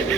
Ya.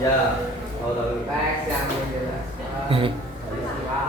Ya, kalau teks yang menjelaskan peristiwa.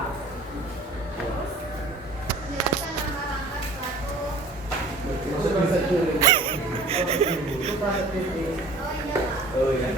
Oh iya.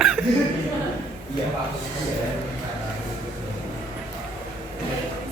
Iya Pak. Di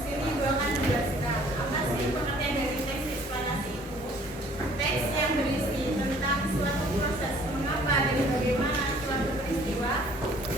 sini gue akan menjelaskan apa sih pengertian dari teks eksplanasi itu. Teks yang berisi tentang suatu proses mengapa dan bagaimana suatu peristiwa,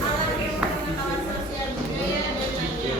alat ilmu pengetahuan sosial budaya dan lainnya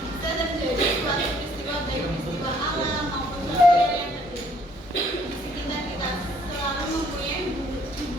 bisa terjadi suatu peristiwa baik peristiwa alam maupun sosial yang terjadi di sekitar kita selalu mempunyai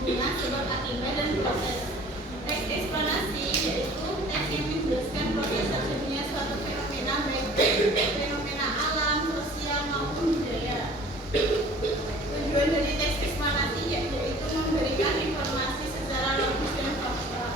hubungan sebab akibat dan proses. Teks eksplanasi yaitu teks yang menjelaskan proses terjadinya suatu fenomena baik fenomena alam, sosial maupun budaya. Tujuan dari teks eksplanasi yaitu memberikan informasi secara logis dan faktual.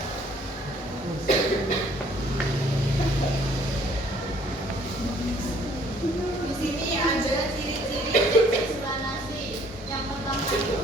Di sini ada ciri-ciri teks eksplanasi. Yang pertama itu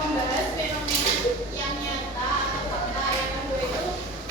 membahas fenomena yang nyata atau fakta. Yang kedua itu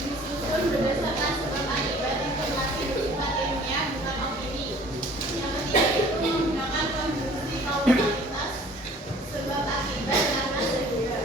disusun berdasarkan sebab akibat informasi bersifat ilmiah bukan opini. Yang ketiga itu menggunakan konstruksi kausalitas sebab akibat karena segera.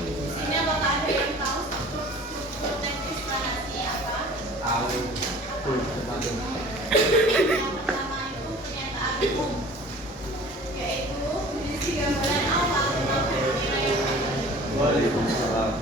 Di sini apakah ada yang tahu struktur teks eksplanasi apa? Tahu. Yang pertama itu pernyataan umum, yaitu berisi gambaran awal tentang fenomena yang terjadi. Waalaikumsalam.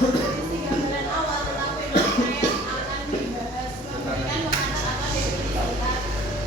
Berisi gambaran awal tentang fenomena yang akan dibahas, memberikan pengantar atau definisikan.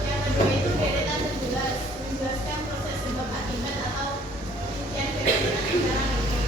Yang kedua itu deretan terjelas, menjelaskan proses sebab akibat atau rincian fenomena secara rinci.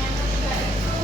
Yang ketiga itu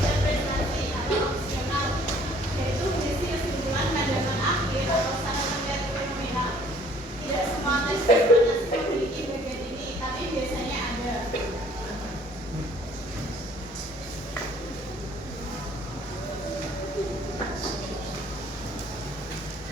interpretasi atau opsional, yaitu berisi kesimpulan pandangan akhir atau saran melihat fenomena. Tidak semua teks eksplanasi memiliki bagian ini, tapi biasanya ada.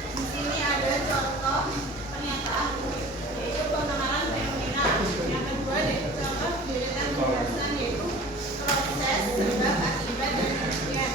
Di sini ada contoh pernyataan, yaitu pengenalan fenomena. Yang kedua yaitu contoh deretan penjelasan, yaitu proses, sebab, akibat, dan rincian.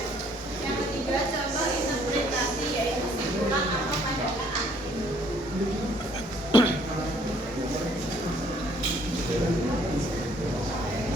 Yang ketiga contoh interpretasi, yaitu kesimpulan atau pandangan akhir.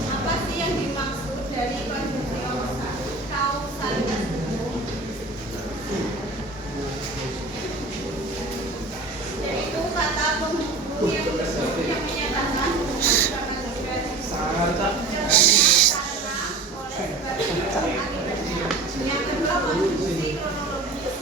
Apa sih yang dimaksud dari konstruksi kausalitas? Yaitu kata penghubung yang menyatakan hubungan sebab akibat. Contohnya karena, oleh sebab, akibatnya. Yang kedua konstruksi kronologis.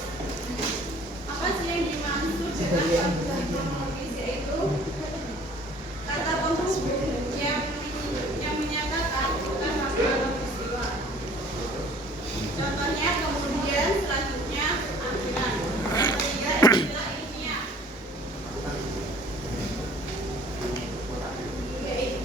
Apa sih yang dimaksud dengan konstruksi kronologis? Yaitu kata penghubung yang menyatakan bukan waktu atau peristiwa. Contohnya kemudian selanjutnya akhiran. Yang ketiga istilah ilmiah, yaitu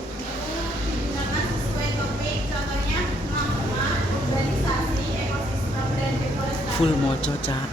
digunakan sesuai topik. Contohnya magma, urbanisasi, ekosistem, dan deforestasi. Full moco cak.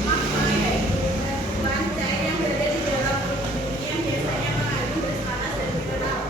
Magma yaitu batuan cair yang berada di dalam perut bumi yang biasanya mengandung gas panas dan mineral.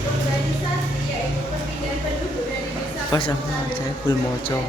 Urbanisasi yaitu perpindahan penduduk dari desa ke Pas kota sama dengan saya full moco.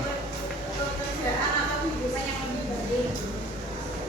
pekerjaan atau kehidupan yang lebih baik.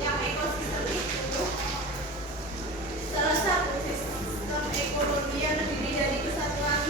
Yang ekosistem itu salah satu sistem ekologi yang terdiri dari kesatuan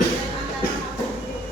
dan antara makhluk hidup.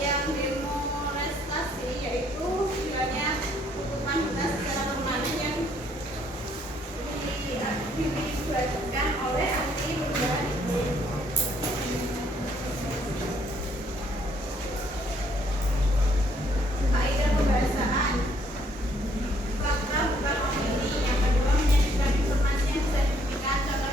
Yang deforestasi yaitu hilangnya tutupan hutan secara permanen yang diakibatkan oleh aksi perubahan iklim.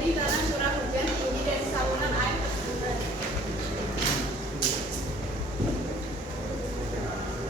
terjadi karena curah hujan tinggi dari saluran air tersumbat.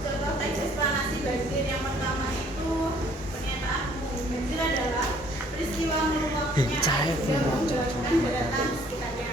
Contoh teks eksplanasi banjir yang pertama itu pernyataan umum. Banjir adalah peristiwa meluapnya air yang memberatkan daratan sekitarnya.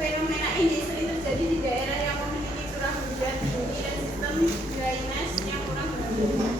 Fenomena ini sering terjadi di daerah yang memiliki curah hujan tinggi dan sistem drainase yang kurang bagus.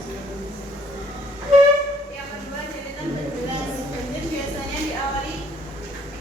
Yang kedua, deretan berjelas. Banjir biasanya diawali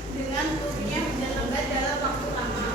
dengan turunnya hujan lebat dalam waktu lama.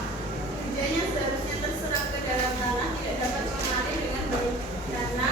Hujannya seharusnya terserap ke dalam tanah, tidak dapat mengalir dengan baik karena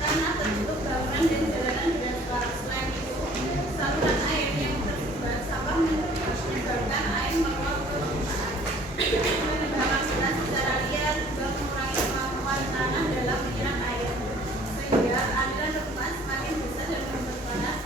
tanah tertutup bangunan dan jalanan beraspal. Selain itu, saluran air yang tersumbat sampah menyebabkan air meluap ke permukaan, menyebabkan gelas secara liar juga mengurangi kemampuan tanah dalam menyerap air, sehingga aliran rumah semakin besar dan memperparah.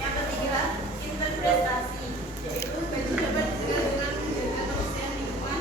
Yang ketiga, interpretasi, yaitu banjir dapat dicegah dengan menjaga kebersihan lingkungan,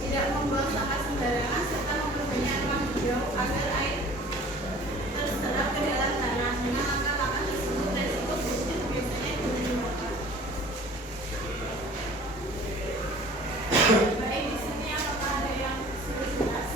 tidak membuang sampah sembarangan, serta memperbanyak ruang hijau agar air terserap ke dalam tanah. Dengan langkah-langkah tersebut, resiko banjir biasanya diminimalisir. Baik, di sini apakah ada yang sudah jelas?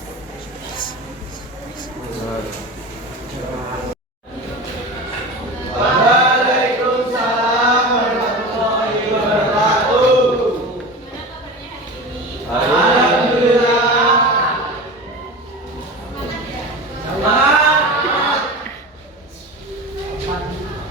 Waalaikumsalam warahmatullahi wabarakatuh. Gimana kabarnya hari ini? Alhamdulillah. Semangat ya? Semangat.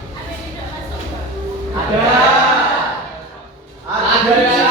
Ada yang tidak masuk, Pak? Ada. Ada ya.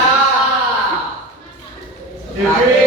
Dewi.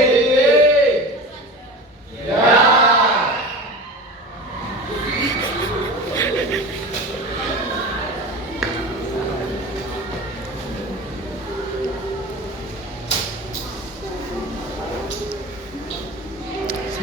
Ya.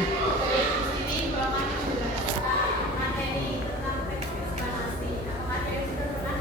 Di sini bawakan menjelaskan materi tentang teks eksplanasi. Apakah ada yang sudah pernah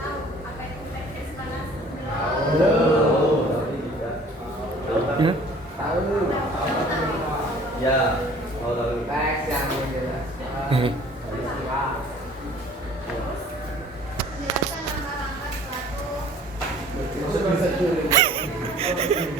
tahu apa itu teks eksplanasi? Ya. Tahu. Ya. Kalau dalam teks yang menjelaskan peristiwa. Jelaskan langkah-langkah suatu. Oh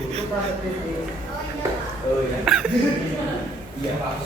iya, Pak. Oh iya. Iya Pak. Di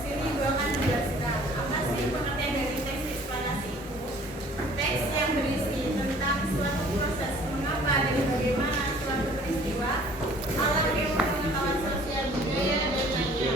sini gue akan menjelaskan apa sih pengertian dari teks eksplanasi itu. Teks yang berisi tentang suatu proses mengapa dan bagaimana suatu peristiwa, alat ilmu pengetahuan sosial budaya dan lainnya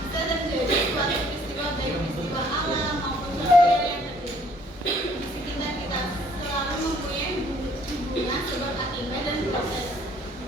bisa terjadi suatu peristiwa baik peristiwa alam maupun sosial yang terjadi di sekitar kita selalu mempunyai hubungan sebab akibat dan proses.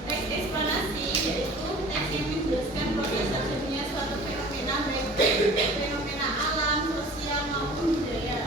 Teks eksplanasi yaitu teks yang menjelaskan proses terjadinya suatu fenomena baik fenomena alam, sosial maupun budaya.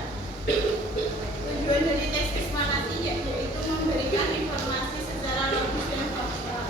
Tujuan dari teks eksplanasi yaitu memberikan informasi secara logis dan faktual.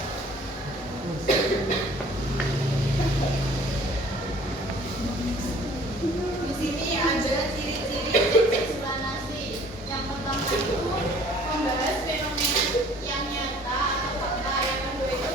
Di sini ada ciri-ciri teks eksplanasi. Yang pertama itu membahas fenomena yang nyata atau fakta. Yang kedua itu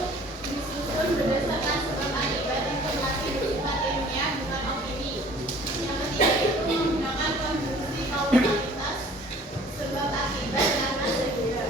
disusun berdasarkan sebab akibat, informasi bersifat ilmiah bukan opini. Yang ketiga itu menggunakan konstruksi kausalitas, sebab akibat karena sehingga.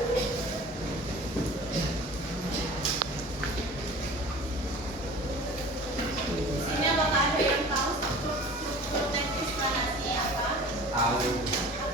Di sini apakah ada yang tahu struktur teks eksplanasi apa? Tahu.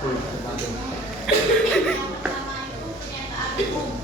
Yang pertama itu pernyataan umum,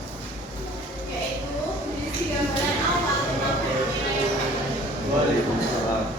yaitu berisi gambaran awal tentang fenomena yang terjadi. Waalaikumsalam.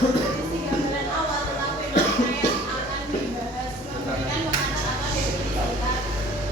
Berisi gambaran awal tentang fenomena yang akan dibahas, memberikan pengantar atau definisikan.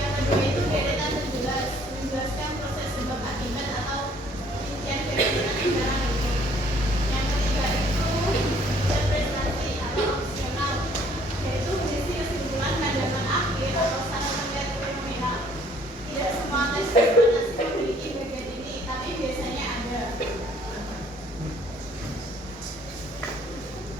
Yang kedua itu deretan terjelas, menjelaskan proses sebab akibat atau rincian fenomena secara rinci. Yang ketiga itu interpretasi atau opsional, yaitu berisi kesimpulan pandangan akhir atau standar melihat fenomena. Tidak semua teks eksplanasi memiliki bagian ini, tapi biasanya ada.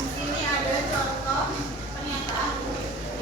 Di sini ada contoh pernyataan,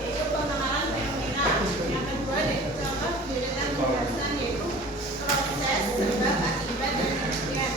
yaitu pengenalan fenomena. Yang kedua, contoh deretan penjelasan, yaitu proses, sebab, akibat, dan rincian.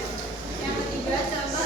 Yang ketiga, contoh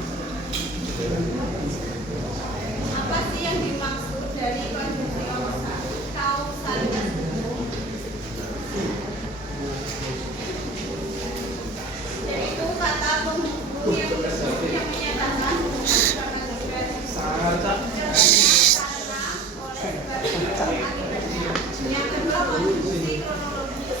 kronologis.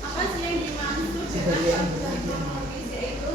Apa sih yang dimaksud dengan kajian kronologis? Yaitu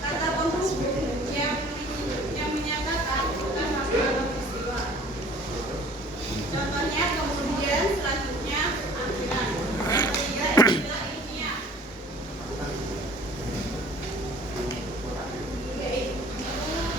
kata penghubung yang menyatakan bukan makna peristiwa. Contohnya kemudian, selanjutnya, akhiran. Yang ketiga istilah ilmiah. Yaitu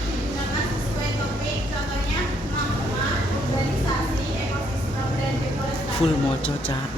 digunakan sesuai topik. Contohnya magma, urbanisasi, ekosistem dan deforestasi. Full mojo cak.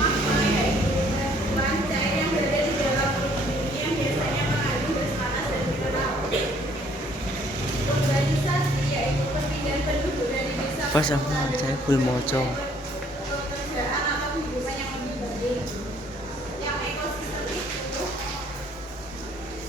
Magma yaitu bahan cair yang berada di dalam bumi yang biasanya mengandung gas panas dan mineral. Urbanisasi yaitu perpindahan penduduk dari desa ke Pas kota sama dengan saya full mojo. pekerjaan atau kehidupan yang lebih baik. Yang ekosistem itu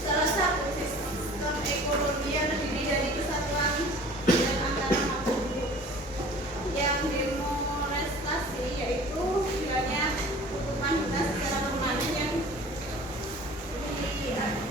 salah satu sistem ekologi yang terdiri dari kesatuan dan antara makhluk hidup. Yang deforestasi yaitu hilangnya tutupan hutan secara permanen yang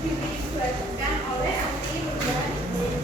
dibuatkan oleh ahli perubahan iklim.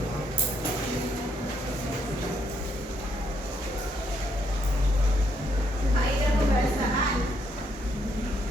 Kaidah pembahasan.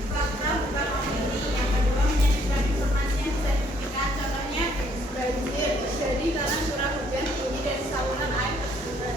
Fakta bukan opini. Yang kedua, menyajikan informasi yang bisa dibuktikan. Contohnya banjir terjadi karena curah hujan tinggi dan saluran air tersendat.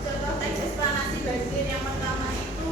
Contoh teks eksplanasi banjir yang pertama itu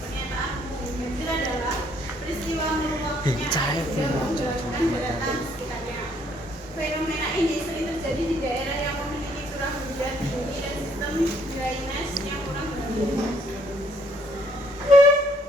pernyataan umum. Banjir adalah peristiwa meluapnya air yang memberatkan daratan sekitarnya. Fenomena ini sering terjadi di daerah yang memiliki curah hujan tinggi dan sistem drainase yang kurang bagus.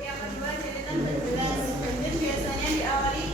Yang kedua, deretan bergelas. Banjir biasanya diawali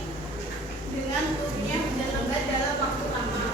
dengan turunnya hujan lebat dalam waktu lama.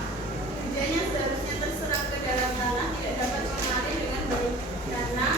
Hujan yang seharusnya terserap ke dalam tanah tidak dapat mengalir dengan baik karena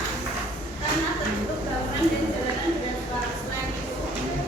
tanah tertutup bangunan dan jalanan beraspal. Selain itu,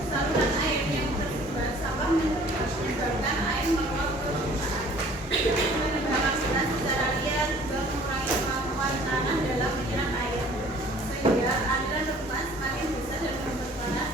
saluran air yang tersebar sampah menyebabkan air meluap ke permukaan, menyebabkan gelas secara liar juga mengurangi kemampuan tanah dalam menyerap air, sehingga aliran rumah semakin besar dan memperparah.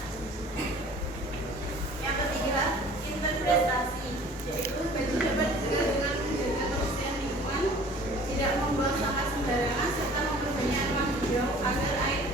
Yang ketiga, interpretasi, yaitu banjir dapat dicegah dengan menjaga kebersihan lingkungan, tidak membuang sampah sembarangan, serta memperbanyak ruang hijau agar air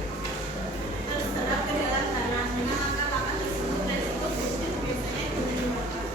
terserap ke dalam tanah. Dengan langkah-langkah tersebut, resiko banjir biasanya diminimalkan.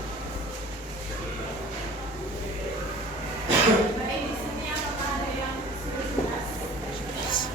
Baik, di sini apakah ada yang sudah jelas?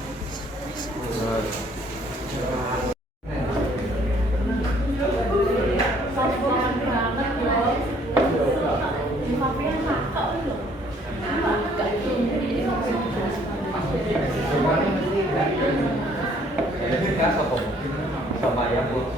Sama yang belum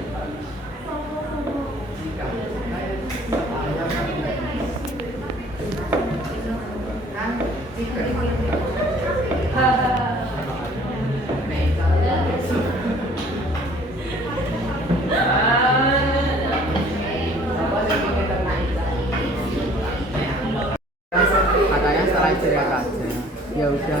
katanya salah istirahat aja ya udah.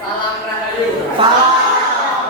salam rahayu, salam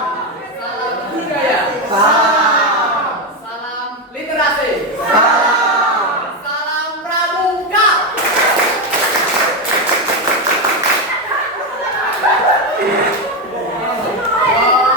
budaya, salam literasi, salam pramuka.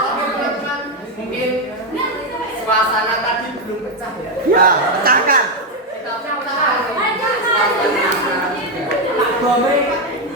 Oke teman-teman, mungkin suasana tadi belum pecah ya. Ya, pecahkan. Kita pecahkan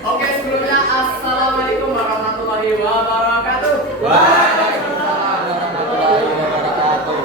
Oke, sebelumnya assalamualaikum warahmatullahi wabarakatuh. Waalaikumsalam warahmatullahi wabarakatuh.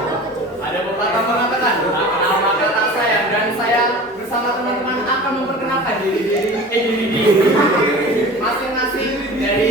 Ada pepatah mengatakan, nama kata saya dan saya bersama teman-teman akan memperkenalkan diri masing-masing dari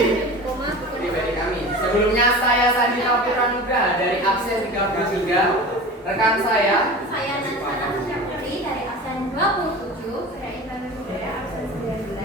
pribadi kami. Sebelumnya saya Sandi Taufira Nugraha dari absen 33. Rekan saya Nansana Syafri dari absen 27, saya Intan Budaya absen 19.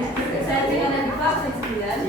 Saya dengan Nadifa absen 9. Dan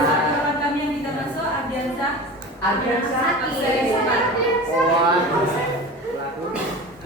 satu orang kami yang tidak masuk Ardiansa absen 4.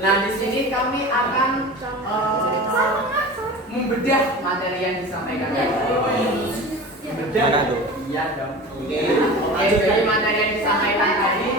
Nah, di sini kami akan membedah materi yang disampaikan. Mana tuh? Iya dong. Oke, jadi materi yang disampaikan tadi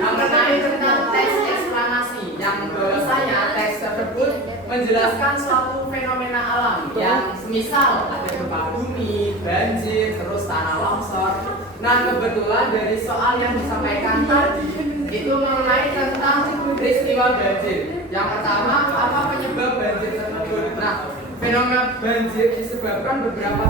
mengenai tentang teks eksplanasi yang bahwasanya teks tersebut menjelaskan suatu fenomena alam yang semisal ada gempa bumi, banjir, terus tanah longsor. Nah, kebetulan dari soal yang disampaikan tadi itu mengenai tentang peristiwa banjir. Yang pertama, apa penyebab banjir tersebut? Nah, fenomena banjir disebabkan beberapa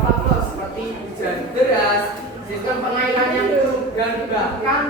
faktor seperti hujan deras, sistem pengairan yang buruk, dan bahkan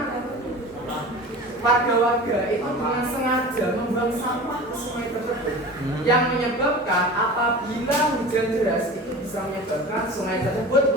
warga-warga itu dengan sengaja membuang sampah ke sungai tersebut yang menyebabkan apabila hujan deras itu bisa menyebabkan sungai tersebut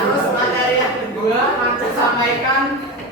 Terus materi yang kedua nanti disampaikan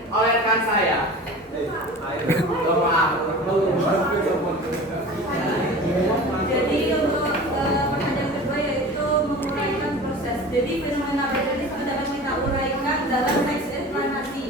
oleh rekan saya. Jadi untuk pertanyaan kedua yaitu menguraikan proses. Jadi fenomena banjir ini dapat kita uraikan dalam teks eksplanasi,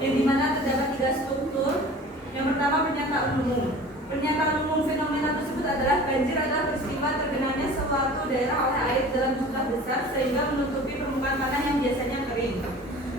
yang dimana terdapat 3 struktur. Yang pertama pernyataan umum. Pernyataan umum fenomena tersebut adalah banjir adalah peristiwa tergenangnya suatu daerah oleh air dalam jumlah besar sehingga menutupi permukaan tanah yang biasanya kering.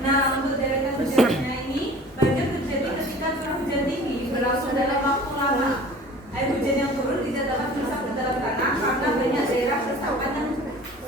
Nah, untuk deretan hujannya ini, banjir terjadi ketika curah hujan tinggi berlangsung dalam waktu lama. Air hujan yang turun tidak dapat meresap ke dalam tanah karena banyak daerah resapan yang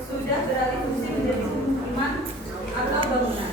sudah beralih fungsi menjadi pemukiman atau bangunan.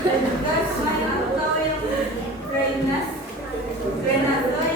Dan juga sungai atau yang drainase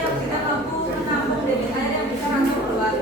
yang tidak mampu menampung debit air yang bisa langsung keluar.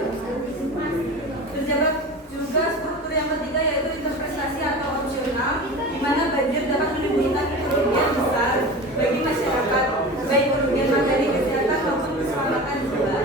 Terdapat juga struktur yang ketiga yaitu interpretasi atau opsional, di mana banjir dapat menimbulkan kerugian besar bagi masyarakat, baik kerugian materi, kesehatan maupun keselamatan jiwa.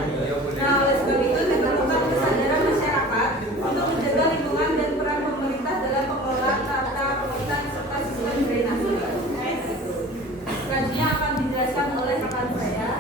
Nah, oleh sebab itu diperlukan kesadaran masyarakat untuk menjaga lingkungan dan peran pemerintah dalam pengelolaan tata kota serta sistem drainase. Selanjutnya akan dijelaskan oleh rekan saya.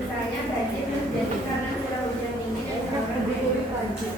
Misalnya banjir terjadi karena curah hujan tinggi dan sampai banjir.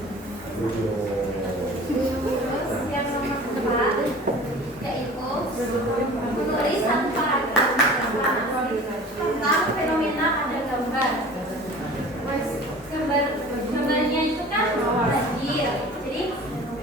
Terus yang nomor 4 yaitu menulis satu paragraf tentang fenomena pada gambar. Gambarnya itu kan banjir. Jadi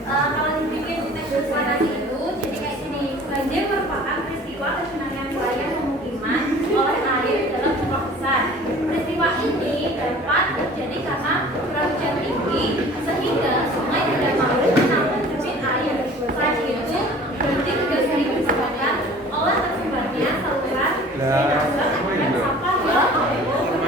kalau dibikin di teks eksplanasi itu jadi kayak gini, banjir merupakan peristiwa kegenangan wilayah pemukiman oleh air dalam jumlah besar. Peristiwa ini dapat terjadi karena curah hujan tinggi sehingga sungai tidak mampu menampung debit air. Selain itu, banjir juga sering disebabkan oleh tersebarnya saluran drainase akibat sampah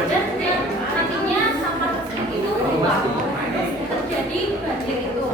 dan nantinya sampah tersebut itu berubah terjadi banjir itu.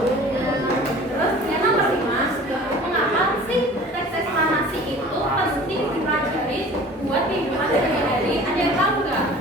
Terus yang nomor 5, mengapa sih teks eksplanasi itu penting dipelajari buat kehidupan sehari-hari? Ada yang tahu nggak?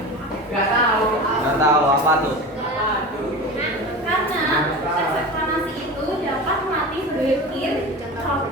Nggak tahu. Nggak tahu apa tuh? Karena teks eksplanasi itu dapat melatih berpikir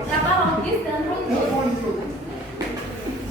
dapat logis dan rumus.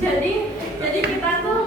Jadi kita tuh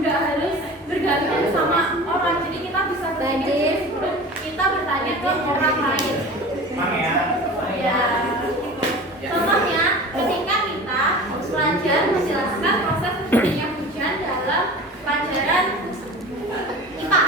nggak harus bergantung sama orang. Jadi kita bisa berpikir sebelum kita bertanya ke orang lain. Ya. Contohnya, ketika kita belajar menjelaskan proses terjadinya hujan dalam pelajaran IPA,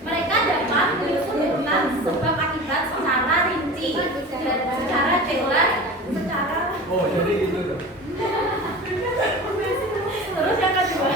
mereka dapat menyebutkan sebab akibat secara rinci dan secara jelas, jadi gitu tuh. Terus yang kedua,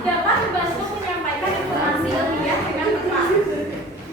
dapat membantu menyampaikan informasi ilmiah dengan tepat.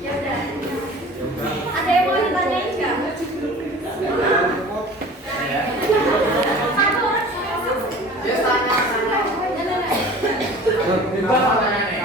Ya udah. Ada yang mau ditanyain nggak? Satu. Yes, tanya. Bebas pertanyaannya.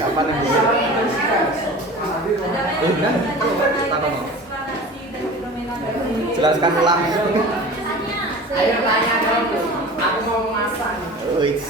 Kapan yang Ada yang eksplanasi dan fenomena pulang. Ayo tanya dong. Aku mau masak. Wih.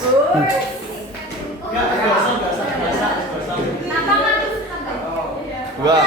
Dua.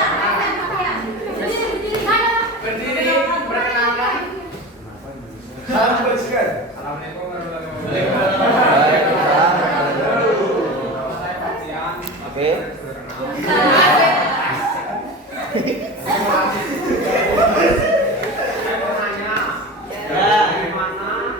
Berdiri, perkenalkan. Assalamualaikum warahmatullahi wabarakatuh. Oke.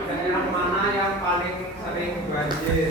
Daerah mana yang paling sering banjir?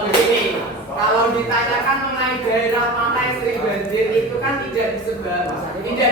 Begini, kalau ditanyakan mengenai daerah mana yang sering banjir itu kan tidak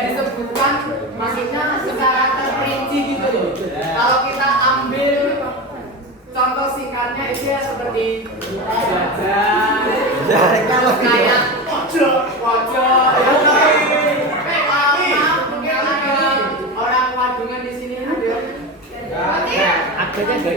disebutkan, maksudnya secara terperinci gitu loh. Kalau kita ambil contoh singkatnya itu ya seperti jajan, kayak pojok, mungkin ada orang Wadungan di sini ada. Akhirnya gak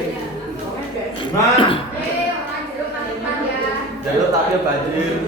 Jalur tapi banjir.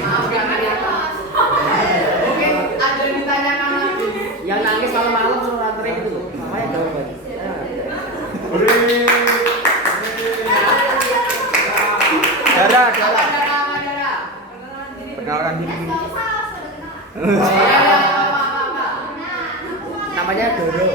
Maaf gak ada. Mungkin ada yang ditanyakan lagi. yang nangis malam-malam suruh anterin itu loh. Makanya jawaban. Dara. Dara. Perkenalkan diri. Namanya Doro.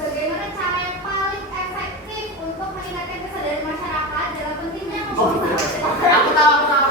Bagaimana cara yang paling efektif untuk meningkatkan kesadaran masyarakat dalam pentingnya membangun Aku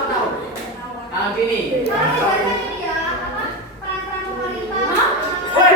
tahu. Gini. peran-peran pemerintah. Woi.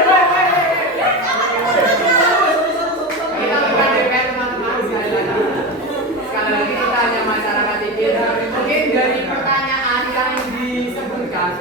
Kita bukan DPR teman-teman sekali lagi kita hanya masyarakat sipil. Mungkin dari pertanyaan yang disebutkan,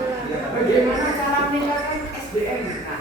bagaimana cara meningkatkan SDM? Nah,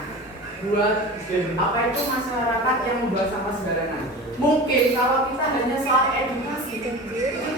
buat apa itu masyarakat yang membuat sampah sembarangan? Mungkin kalau kita hanya soal edukasi itu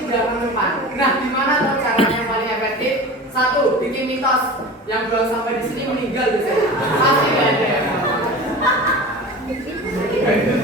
tidak relevan. Nah, gimana tuh caranya yang paling efektif? Satu, bikin mitos yang buang sampah di sini meninggal biasanya. Pasti nggak ada yang mau.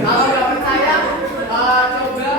Kalau nggak percaya, coba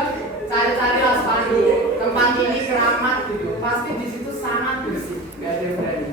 cari-cari spanduk tempat ini keramat gitu. Pasti di situ sangat bersih, nggak ada yang berani.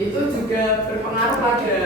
Itu juga berpengaruh pada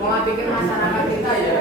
pola pikir masyarakat kita ya,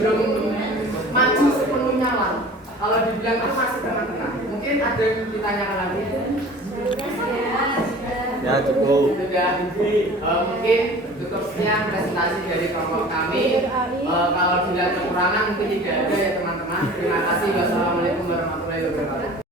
belum maju sepenuhnya lah. Kalau dibilang kan masih tengah-tengah. Mungkin ada yang ditanyakan lagi. Ya cukup. Sudah, mungkin cukup sekian presentasi dari kelompok kami. Kalau tidak kekurangan mungkin tidak ada ya teman-teman. Terima kasih. Wassalamualaikum warahmatullahi wabarakatuh.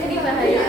Jadi bahaya.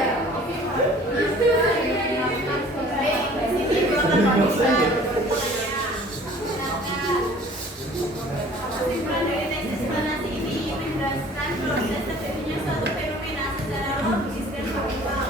Kesimpulan dari teks eksplanasi ini menjelaskan proses terjadinya suatu fenomena secara logis dan faktual.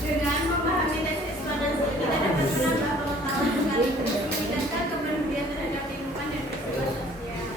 Dengan memahami teks eksplanasi, kita dapat menambah pengetahuan sekaligus meningkatkan kepedulian terhadap lingkungan dan peristiwa sosial.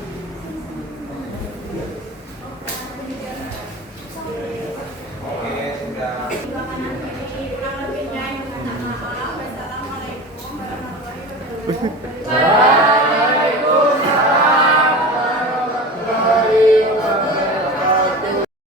Oke, sudah. Kurang lebihnya yang minta maaf. Wassalamualaikum warahmatullahi wabarakatuh.